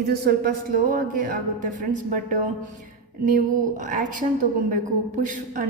ಇದು ಸ್ವಲ್ಪ ಸ್ಲೋ ಆಗಿ ಆಗುತ್ತೆ ಫ್ರೆಂಡ್ಸ್, ಬಟ್ ನೀವು ಆ್ಯಕ್ಷನ್ ತೊಗೊಬೇಕು,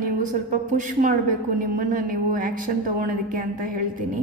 ನೀವು ಸ್ವಲ್ಪ ಪುಷ್ ಮಾಡಬೇಕು ನಿಮ್ಮನ್ನು ನೀವು ಆ್ಯಕ್ಷನ್ ತೊಗೊಳೋದಕ್ಕೆ ಅಂತ ಹೇಳ್ತೀನಿ.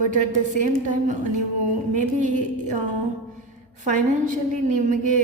But at the same time ನೀವು ಮೇ ಬಿ ಫೈನಾನ್ಷಿಯಲಿ ನಿಮಗೆ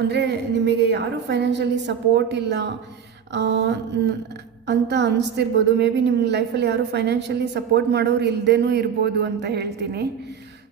ಅಂದರೆ ನಿಮಗೆ ಯಾರೂ ಫೈನಾನ್ಷಿಯಲಿ ಸಪೋರ್ಟ್ ಇಲ್ಲ ಅಂತ ಅನಿಸ್ತಿರ್ಬೋದು. ಮೇ ಬಿ ನಿಮ್ಮ ಲೈಫಲ್ಲಿ ಯಾರೂ ಫೈನಾನ್ಷಿಯಲಿ ಸಪೋರ್ಟ್ ಮಾಡೋರು ಇಲ್ಲದೇನೂ ಇರ್ಬೋದು ಅಂತ ಹೇಳ್ತೀನಿ.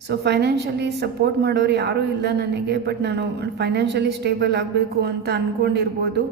ಸೊ ಫೈನಾನ್ಷಿಯಲಿ ಸಪೋರ್ಟ್ ಮಾಡೋರು ಯಾರೂ ಇಲ್ಲ ನನಗೆ, ಬಟ್ ನಾನು ಫೈನಾನ್ಷಿಯಲಿ ಸ್ಟೇಬಲ್ ಆಗಬೇಕು ಅಂತ ಅಂದ್ಕೊಂಡಿರ್ಬೋದು.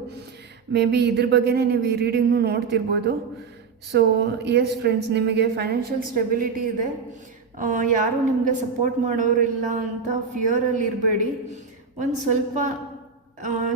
ಮೇ ಬಿ ಇದ್ರ ಬಗ್ಗೆನೇ ನೀವು ಈ ರೀಡಿಂಗ್ನು ನೋಡ್ತಿರ್ಬೋದು. ಸೊ ಎಸ್ ಫ್ರೆಂಡ್ಸ್, ನಿಮಗೆ ಫೈನಾನ್ಷಿಯಲ್ ಸ್ಟೆಬಿಲಿಟಿ ಇದೆ. ಯಾರೂ ನಿಮಗೆ ಸಪೋರ್ಟ್ ಮಾಡೋರಿಲ್ಲ ಅಂತ ಫಿಯರಲ್ಲಿ ಇರಬೇಡಿ. ಒಂದು ಸ್ವಲ್ಪ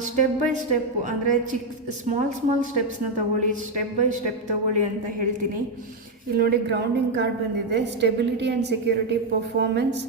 ಸ್ಟೆಪ್ ಬೈ ಸ್ಟೆಪ್ ಅಂದರೆ ಸ್ಮಾಲ್ ಸ್ಟೆಪ್ಸ್ನ ತಗೊಳ್ಳಿ, ಸ್ಟೆಪ್ ಬೈ ಸ್ಟೆಪ್ ತಗೊಳ್ಳಿ ಅಂತ ಹೇಳ್ತೀನಿ. ಇಲ್ಲಿ ನೋಡಿ, ಗ್ರೌಂಡಿಂಗ್ ಕಾರ್ಡ್ ಬಂದಿದೆ. Stability and security, performance,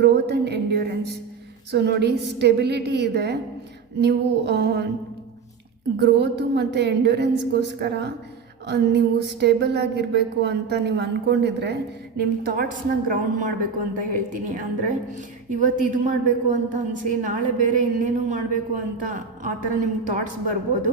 growth and endurance. So ನೋಡಿ, ಸ್ಟೆಬಿಲಿಟಿ ಇದೆ. ನೀವು ಗ್ರೋತು ಮತ್ತು ಎಂಡ್ಯೂರೆನ್ಸ್ಗೋಸ್ಕರ ನೀವು ಸ್ಟೇಬಲ್ ಆಗಿರಬೇಕು ಅಂತ ನೀವು ಅಂದ್ಕೊಂಡಿದ್ರೆ ನಿಮ್ಮ ಥಾಟ್ಸ್ನ ಗ್ರೌಂಡ್ ಮಾಡಬೇಕು ಅಂತ ಹೇಳ್ತೀನಿ. ಅಂದರೆ ಇವತ್ತು ಇದು ಮಾಡಬೇಕು ಅಂತ ಅನಿಸಿ ನಾಳೆ ಬೇರೆ ಇನ್ನೇನು ಮಾಡಬೇಕು ಅಂತ ಆ ಥರ ನಿಮ್ಗೆ ಥಾಟ್ಸ್ ಬರ್ಬೋದು.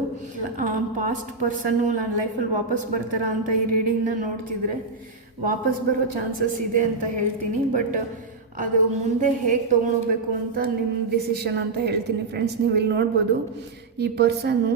ಪಾಸ್ಟ್ ಪರ್ಸನ್ನು ನನ್ನ ಲೈಫಲ್ಲಿ ವಾಪಸ್ ಬರ್ತಾರ ಅಂತ ಈ ರೀಡಿಂಗ್ನ ನೋಡ್ತಿದ್ರೆ ವಾಪಸ್ ಬರೋ ಚಾನ್ಸಸ್ ಇದೆ ಅಂತ ಹೇಳ್ತೀನಿ. ಬಟ್ ಅದು ಮುಂದೆ ಹೇಗೆ ತೊಗೊಂಡೋಗ್ಬೇಕು ಅಂತ ನಿಮ್ಮ ಡಿಸಿಷನ್ ಅಂತ ಹೇಳ್ತೀನಿ ಫ್ರೆಂಡ್ಸ್. ನೀವು ಇಲ್ಲಿ ನೋಡ್ಬೋದು, ಈ ಪರ್ಸನ್ನು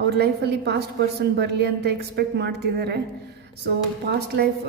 ಅವ್ರ ಲೈಫಲ್ಲಿ ಪಾಸ್ಟ್ ಪರ್ಸನ್ ಬರಲಿ ಅಂತ ಎಕ್ಸ್ಪೆಕ್ಟ್ ಮಾಡ್ತಿದ್ದಾರೆ. ಸೊ ಪಾಸ್ಟ್ ಲೈಫ್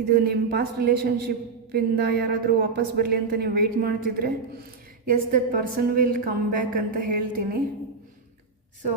ಇದು ನಿಮ್ಮ ಪಾಸ್ಟ್ ರಿಲೇಷನ್ಶಿಪ್ಪಿಂದ ಯಾರಾದರೂ ವಾಪಸ್ ಬರಲಿ ಅಂತ ನೀವು ವೆಯ್ಟ್ ಮಾಡ್ತಿದ್ರೆ yes, that person will come back ಅಂತ ಹೇಳ್ತೀನಿ. ಸೊ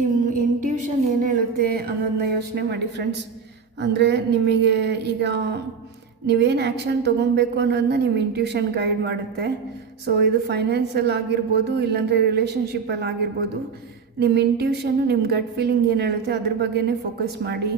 ನಿಮ್ಮ ಇಂಟ್ಯೂಷನ್ ಏನು ಹೇಳುತ್ತೆ ಅನ್ನೋದನ್ನ ಯೋಚನೆ ಮಾಡಿ ಫ್ರೆಂಡ್ಸ್. ಅಂದರೆ ನಿಮಗೆ ಈಗ ನೀವೇನು ಆ್ಯಕ್ಷನ್ ತೊಗೊಬೇಕು ಅನ್ನೋದನ್ನ ನಿಮ್ಮ ಇಂಟ್ಯೂಷನ್ ಗೈಡ್ ಮಾಡುತ್ತೆ. ಸೊ ಇದು ಫೈನಾನ್ಸಲ್ಲಿ ಆಗಿರ್ಬೋದು, ಇಲ್ಲಾಂದರೆ ರಿಲೇಷನ್ಶಿಪ್ಪಲ್ಲಿ ಆಗಿರ್ಬೋದು. ನಿಮ್ಮ ಇಂಟ್ಯೂಷನ್ನು ನಿಮ್ಮ ಗಟ್ ಫೀಲಿಂಗ್ ಏನು ಹೇಳುತ್ತೆ ಅದ್ರ ಬಗ್ಗೆನೇ ಫೋಕಸ್ ಮಾಡಿ.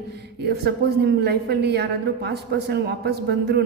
ಸಪೋಸ್ ನಿಮ್ಮ ಲೈಫಲ್ಲಿ ಯಾರಾದರೂ ಪಾಸ್ಟ್ ಪರ್ಸನ್ ವಾಪಸ್ ಬಂದ್ರೂ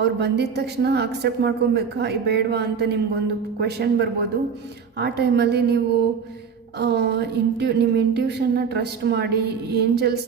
ಅವ್ರು ಬಂದಿದ್ದ ತಕ್ಷಣ ಅಕ್ಸೆಪ್ಟ್ ಮಾಡ್ಕೊಬೇಕಾ ಬೇಡವಾ ಅಂತ ನಿಮ್ಗೊಂದು ಕ್ವೆಶನ್ ಬರ್ಬೋದು. ಆ ಟೈಮಲ್ಲಿ ನೀವು ನಿಮ್ಮ ಇಂಟ್ಯೂಷನ್ನ ಟ್ರಸ್ಟ್ ಮಾಡಿ ಏಂಜಲ್ಸ್